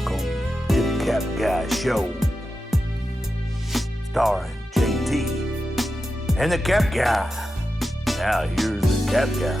Welcome to the Cap Guy Show, starring JT and the Cap Guy. Now here's the Cap Guy.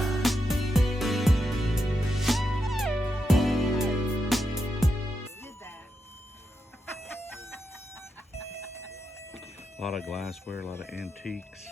A lot of glassware, a lot of antiques,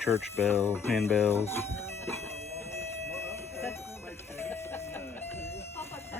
church bell, handbells,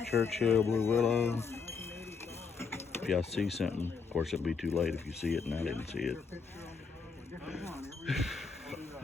Churchill, Blue Willow. If y'all see something, of course it'll be too late if you see it and I didn't see it.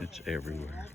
It's everywhere.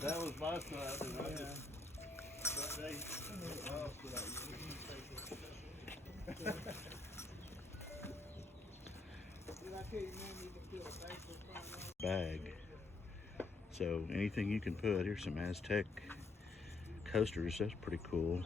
That was my side, and I just Bag. So anything you can put. Here's some Aztec coasters. That's pretty cool.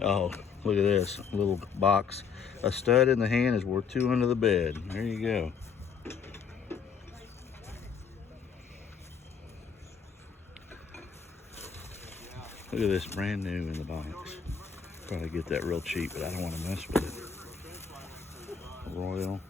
Oh, look at this little box. A stud in the hand is worth two under the bed. There you go. Look at this, brand new in the box. Probably get that real cheap, but I don't want to mess with it. Royal.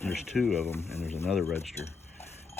There's two of them, and there's another register.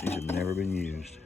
These have never been used.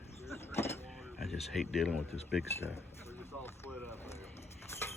I just hate dealing with this big stuff.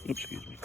Oops, excuse me.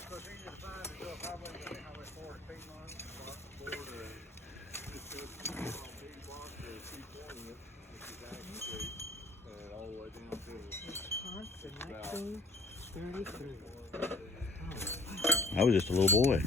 I was just a little boy.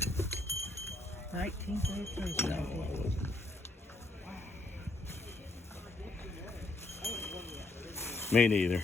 1933. No, I wasn't. Me neither.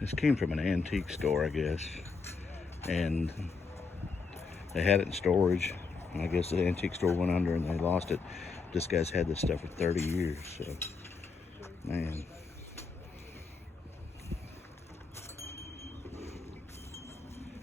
This came from an antique store, I guess, and they had it in storage. And I guess the antique store went under and they lost it. This guy's had this stuff for 30 years, so, man.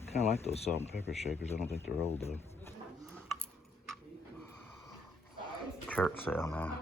Kind of like those salt and pepper shakers. I don't think they're old, though. Church sale now.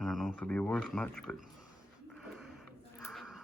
I don't know if it'd be worth much, but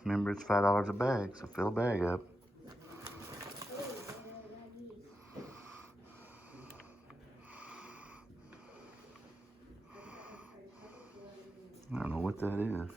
remember it's $5 a bag, so fill a bag up. I don't know what that is.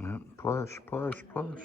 Yep, plush, plush, plush.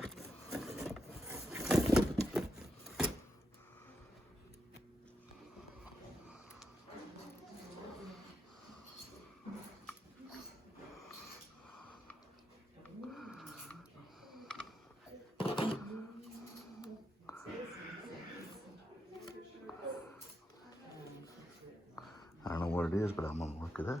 I don't know what it is, but I'm gonna look it up.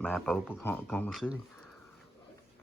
Map of Oklahoma City.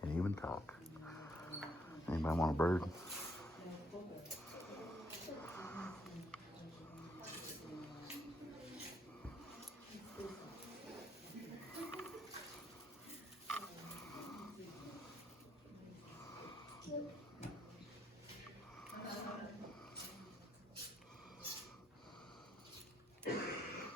Can't even talk. Anybody want a bird?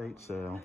estate sale.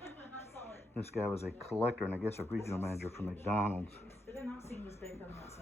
This guy was a collector and I guess a regional manager for McDonald's.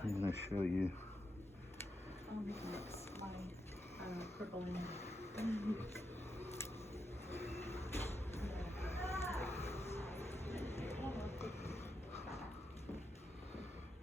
I'm going to show you.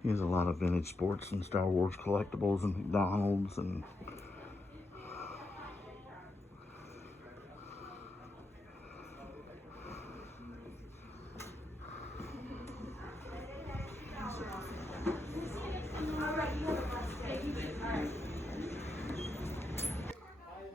He has a lot of vintage sports and Star Wars collectibles and McDonald's and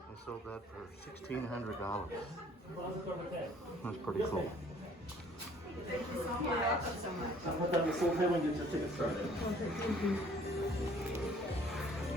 I sold that for $1,600. That's pretty cool.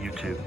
YouTube.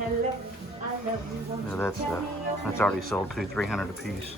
Yeah, that's already sold to $300 a piece.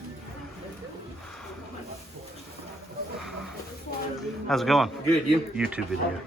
How's it going? Good, you? YouTube video.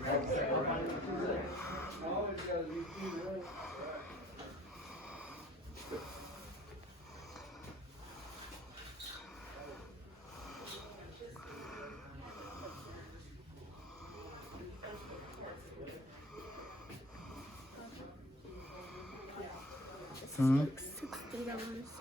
$60.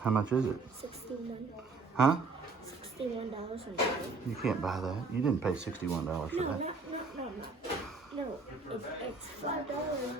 How much is it? 61. Huh? $61 on You can't buy that. You didn't pay $61 for No, that. no. It's $5,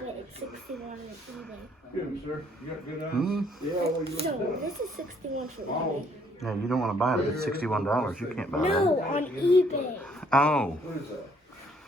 but it's 61 on eBay. Good, sir. You got good eyes? Hmm? Yeah, well, you No, this is 61 for eBay. Yeah, you don't want to buy it. It's $61. You can't buy No, that. on eBay. Oh. What is that? Is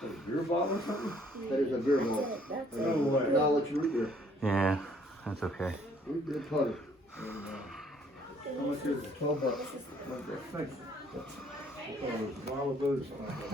that a beer bottle or something? That is a beer bottle. That's No it. way. And I'll let you read it. Yeah, that's okay. Read the putter. How much is it? $12. Okay, thanks. I thought it was a while ago or something like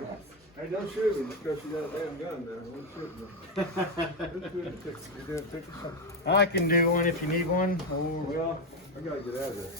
that. Hey, don't shoot me because you got a damn gun there. Don't shoot me. It's good to take, you didn't take something. I can do one if you need one. Well, I gotta get out of here.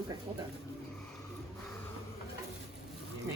Okay, hold on. You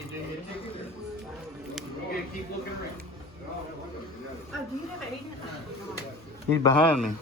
gotta keep looking around. Oh, do you have an agent? He's behind me.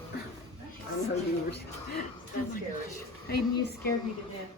Aiden, you scared me to death.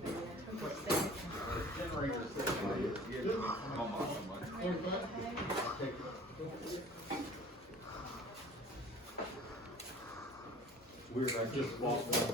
Weird, I just bought one,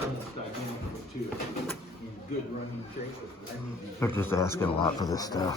almost identical to it, in good running shape. I need these. They're just asking a lot for this stuff.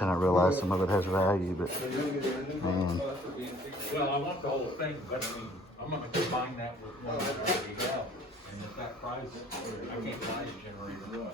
And I realize some of it has value, but man, Well, I want the whole thing, but I mean, I'm gonna combine that with one that I already have. And if that price, I can't buy a generator.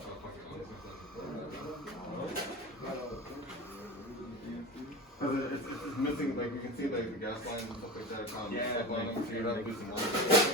It's missing, like, you can see like the gas lines and stuff like that. Kind of Yeah, stuff on them, so you'd have to do some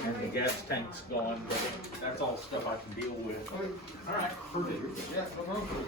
And the gas tank's gone, but that's all stuff I can deal with. All right, perfect. Yeah, no problem.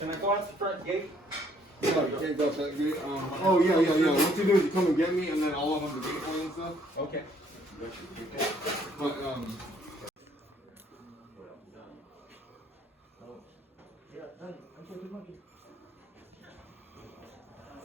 Can I go out the front gate? No, you can't go up that gate. Oh, yeah. What you do is you come and get me, and then I'll have the gate for you and stuff. Okay. But,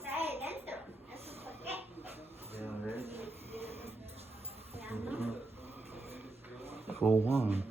Say, dentro. Eso es por qué. full one.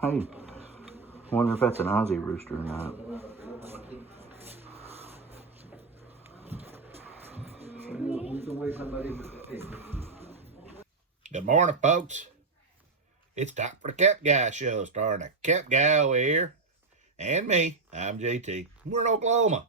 Hey, wonder if that's an Aussie rooster or not. Good morning, folks. It's time for the Cap Guy show, starring the Cap Guy over here and me. I'm JT. We're in Oklahoma.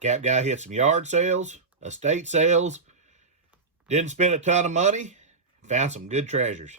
Cap Guy hit some yard sales, estate sales, didn't spend a ton of money, found some good treasures,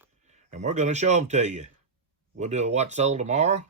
and we're going to show them to you. We'll do a what sold tomorrow,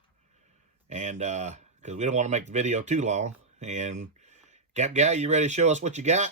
and because we don't want to make the video too long. And Cap Guy, you ready to show us what you got?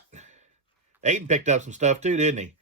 Aiden picked up some stuff too, didn't he?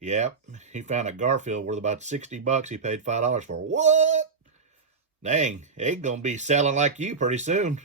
Yep, he found a Garfield worth about $60. He paid $5 for. What? Dang, Aiden gonna be selling like you pretty soon.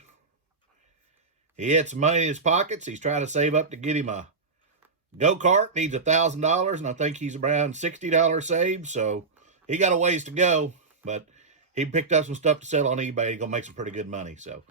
He had some money in his pockets. He's trying to save up to get him a go-kart. Needs $1,000, and I think he's around $60 saved. So he got a ways to go, but he picked up some stuff to sell on eBay. He's gonna make some pretty good money. So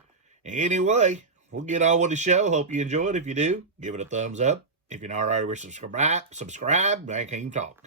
anyway, we'll get on with the show. Hope you enjoy it. If you do, give it a thumbs up. If you're not already subscribe, I can't even talk.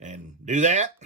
And do that.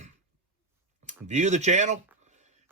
View the channel.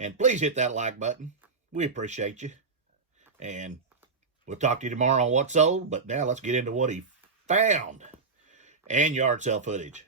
And please hit that like button. We appreciate you. And we'll talk to you tomorrow on what's sold. But now let's get into what he found. And yard sale footage.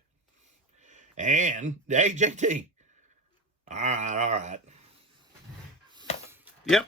And, hey, JT. All right. Yep.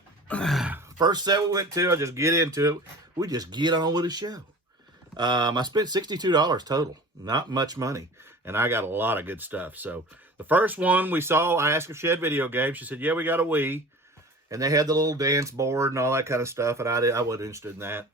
First sale we went to, I'll just get into it. We just get on with the show. I spent $62 total. Not much money. And I got a lot of good stuff. So, the first one we saw, I asked if she had video games. She said, yeah, we got a Wii. And they had the little dance board and all that kind of stuff. And I wasn't interested in that.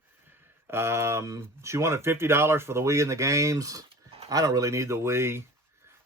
She wanted $50 for the Wii and the games. I don't really need the Wii.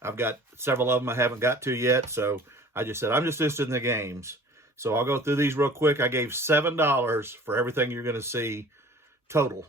I've got several of them I haven't got to yet. So, I just said, I'm just interested in the games. So, I'll go through these real quick. I gave $7 for everything you're going to see total.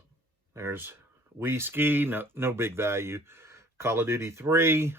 There's Wii Ski, no big value. Call of Duty 3.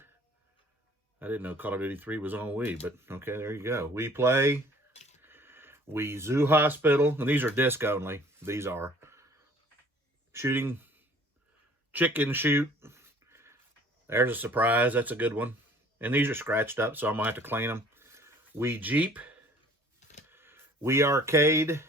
I didn't know Call of Duty 3 was on Wii, but okay, there you go. Wii Play. Wii Zoo Hospital. And these are disc only. These are shooting. Chicken Shoot. There's a surprise. That's a good one. And these are scratched up, so I'm going to have to clean them. Wii Jeep. Wii Arcade.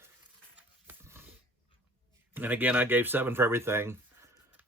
And again, I gave $7 for everything.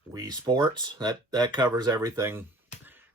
Wii Sports. That covers everything.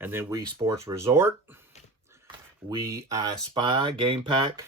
And then Wii Sports Resort. Wii I Spy Game Pack.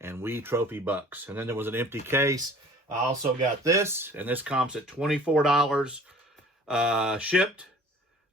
And Wii Trophy Bucks. And then there was an empty case. I also got this. And this comps at $24 shipped.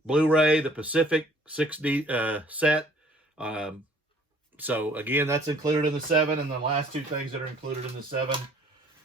Blu-ray, the Pacific 6D set. So, again, that's included in the $7. And the last two things that are included in the $7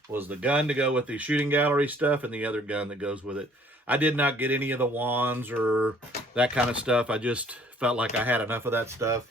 was the gun to go with the shooting gallery stuff and the other gun that goes with it. I did not get any of the wands or that kind of stuff. I just felt like I had enough of that stuff,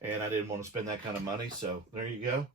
and I didn't want to spend that kind of money. So, there you go.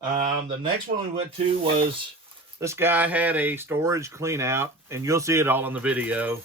The next one we went to was, this guy had a storage clean out, and you'll see it all in the video,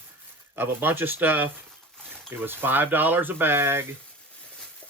of a bunch of stuff. It was $5 a bag,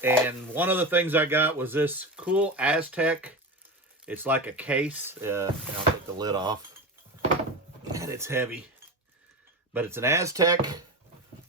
and one of the things I got was this cool Aztec. It's like a case. I'll take the lid off. And it's heavy. But it's an Aztec,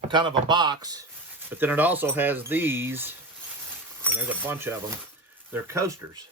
kind of a box. But then it also has these. And there's a bunch of them. They're coasters.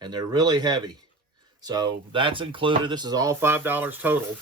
And they're really heavy. So that's included. This is all $5 total.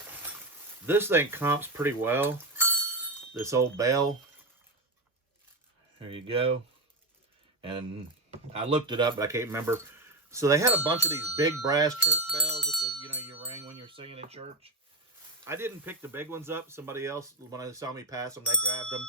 This thing comps pretty well. This old bell. There you go. And I looked it up, but I can't remember. So they had a bunch of these big brass church bells that you ring when you're singing in church. I didn't pick the big ones up. Somebody else, when they saw me pass them, they grabbed them.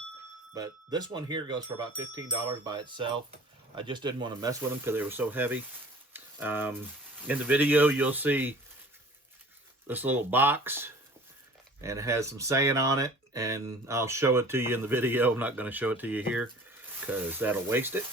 But this one here goes for about $15 by itself. I just didn't want to mess with them because they were so heavy. In the video, you'll see this little box. And it has some saying on it. And I'll show it to you in the video. I'm not going to show it to you here because that'll waste it.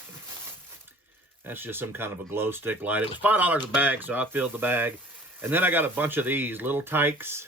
That's just some kind of a glow stick light. It was $5 a bag, so I filled the bag. And then I got a bunch of these little tykes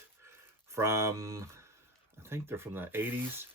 from, I think they're from the 80s.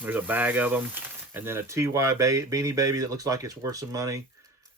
There's a bag of them. And then a TY Beanie Baby that looks like it's worth some money.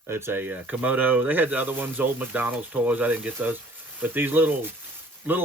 It's a Komodo. They had the other ones, old McDonald's toys. I didn't get those. But these little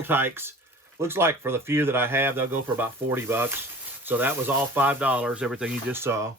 tykes, looks like for the few that I have, they'll go for about $40. So that was all $5, everything you just saw.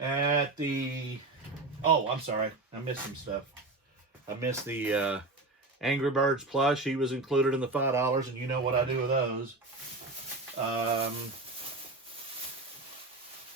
At the, oh, I'm sorry. I missed some stuff. I missed the Angry Birds plush. He was included in the $5, and you know what I do with those.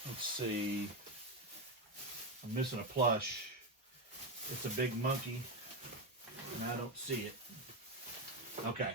Let's see. I'm missing a plush. It's a big monkey, and I don't see it. Okay.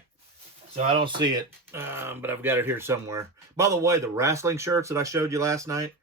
So I don't see it, but I've got it here somewhere. By the way, the wrestling shirts that I showed you last night,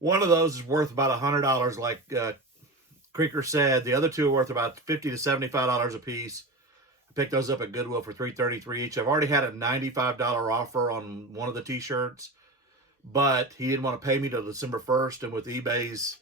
one of those is worth about $100, like Creeker said. The other two are worth about $50 to $75 a piece. I picked those up at Goodwill for $3.33 each. I've already had a $95 offer on one of the t-shirts, but he didn't want to pay me till December 1st, and with eBay's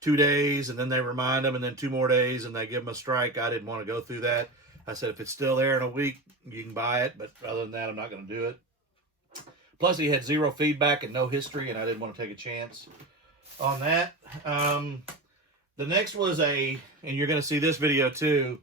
2 days, and then they remind him, and then 2 more days, and they give him a strike, I didn't want to go through that. I said, if it's still there in a week, you can buy it, but other than that, I'm not going to do it. Plus, he had 0 feedback and no history, and I didn't want to take a chance on that. The next was and you're going to see this video too,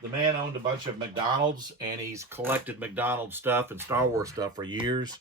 the man owned a bunch of McDonald's, and he's collected McDonald's stuff and Star Wars stuff for years.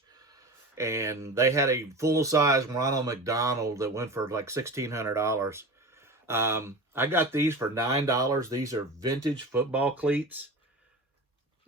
and they had a full-size Ronald McDonald that went for like $1,600. I got these for $9. These are vintage football cleats,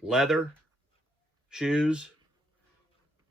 leather shoes.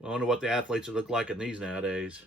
I wonder what the athletes would look like in these nowadays.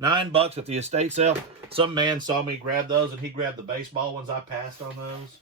$9 at the estate sale. Some man saw me grab those, and he grabbed the baseball ones. I passed on those.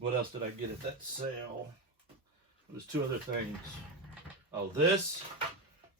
What else did I get at that sale? There's two other things. Oh, this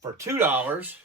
for $2.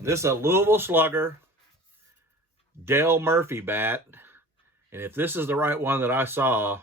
This is a Louisville Slugger Dale Murphy bat. And if this is the right one that I saw,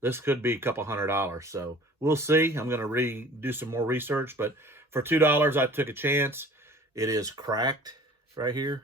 this could be a couple $100. So we'll see. I'm going to do some more research. But for $2, I took a chance. It is cracked right here.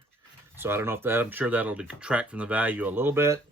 So I don't know if that, I'm sure that'll detract from the value a little bit.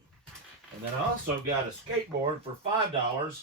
And then I also got a skateboard for $5.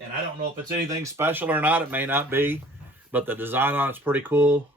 And I don't know if it's anything special or not. It may not be. But the design on it's pretty cool.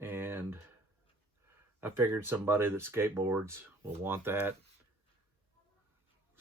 And I figured somebody that skateboards will want that.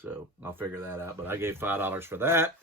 So I'll figure that out. But I gave $5 for that.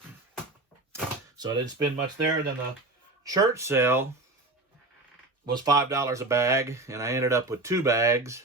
So I didn't spend much there. And then the church sale was $5 a bag. And I ended up with 2 bags.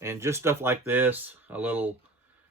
And just stuff like this. A little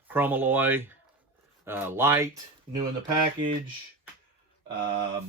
Chromaloy light, new in the package. I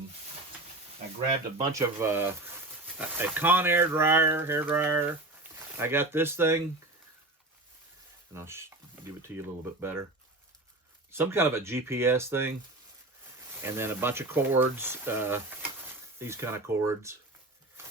grabbed a bunch of a Conair hair dryer. I got this thing, and I'll give it to you a little bit better. Some kind of a GPS thing, and then a bunch of cords, these kind of cords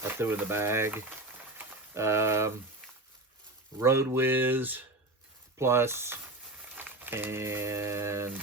I threw in the bag. Road Whiz Plus, and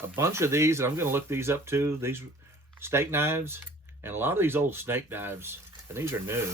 a bunch of these, and I'm going to look these up too, these steak knives, and a lot of these old steak knives, and these are new,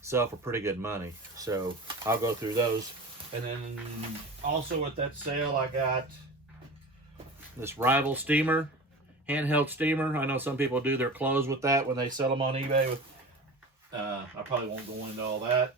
sell for pretty good money. So I'll go through those. And then also at that sale, I got this Rival steamer, handheld steamer. I know some people do their clothes with that when they sell them on eBay. I probably won't go into all that.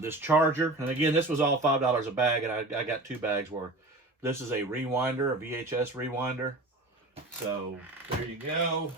This charger, and again, this was all $5 a bag, and I got 2 bags worth. This is a rewinder, a VHS rewinder. So there you go.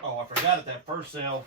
Oh, I forgot at that first sale,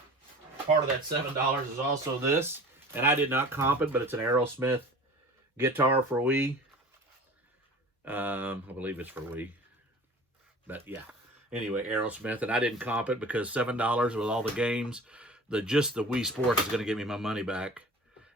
part of that $7 is also this, and I did not comp it, but it's an Aerosmith guitar for Wii. I believe it's for Wii, but yeah. Anyway, Aerosmith, and I didn't comp it because $7 with all the games. Just the Wii Sports is going to give me my money back.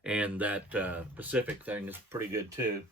And that Pacific thing is pretty good too.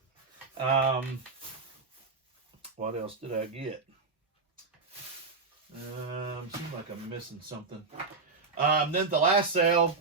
What else did I get? Seems like I'm missing something. Then at the last sale,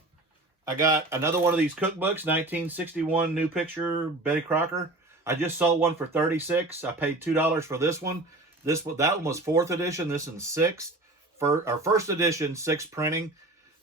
I got another one of these cookbooks, 1961 New Picture Betty Crocker. I just sold one for $36. I paid $2 for this one. That one was 4th edition. This one's 6th. Our first edition, 6th printing.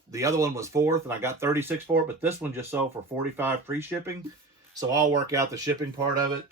The other one was 4th, and I got $36 for it, but this one just sold for $45 free shipping. So I'll work out the shipping part of it,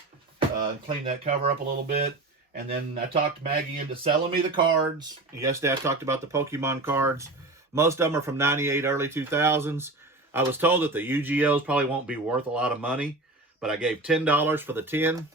clean that cover up a little bit. And then I talked Maggie into selling me the cards. Yesterday I talked about the Pokemon cards. Most of them are from 98, early 2000s. I was told that the UGOs probably won't be worth a lot of money, but I gave $10 for the 10,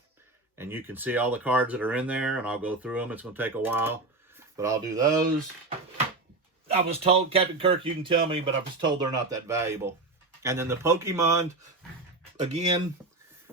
and you can see all the cards that are in there, and I'll go through them. It's going to take a while, but I'll do those. I was told, Captain Kirk, you can tell me, but I was told they're not that valuable. And then the Pokemon, again,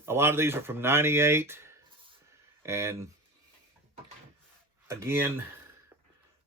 a lot of these are from 98. And again,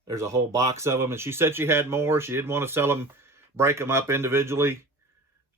there's a whole box of them. And she said she had more. She didn't want to sell them, break them up individually.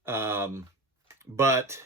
But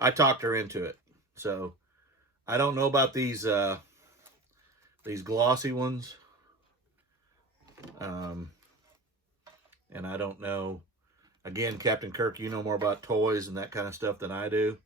I talked her into it. So I don't know about these glossy ones. And I don't know, again, Captain Kirk, you know more about toys and that kind of stuff than I do.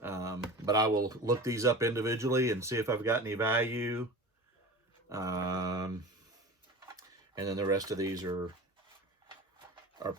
But I will look these up individually and see if I've got any value. And then the rest of these are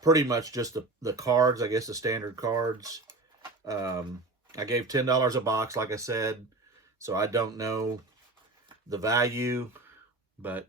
pretty much just the cards, I guess the standard cards. I gave $10 a box, like I said, so I don't know the value, but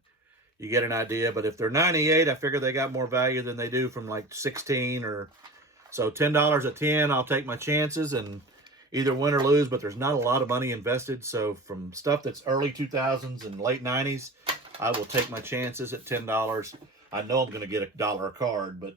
you get an idea. But if they're 98, I figure they got more value than they do from like 16 or so. $10 at 10, I'll take my chances and either win or lose, but there's not a lot of money invested. So from stuff that's early 2000s and late 90s, I will take my chances at $10. I know I'm going to get $1 a card, but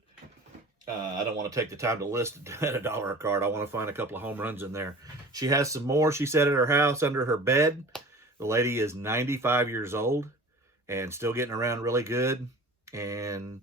I don't want to take the time to list it at $1 a card. I want to find a couple of home runs in there. She has some more, she said, at her house under her bed. The lady is 95 years old and still getting around really good. And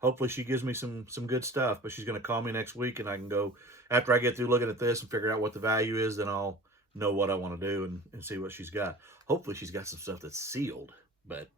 hopefully she gives me some good stuff. But she's going to call me next week, and I can go, after I get through looking at this and figure out what the value is, then I'll know what I want to do and see what she's got. Hopefully she's got some stuff that's sealed, but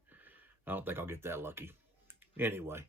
I don't think I'll get that lucky. Anyway,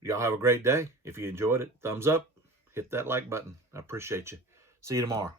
y'all have a great day. If you enjoyed it, thumbs up, hit that like button. I appreciate you. See you tomorrow.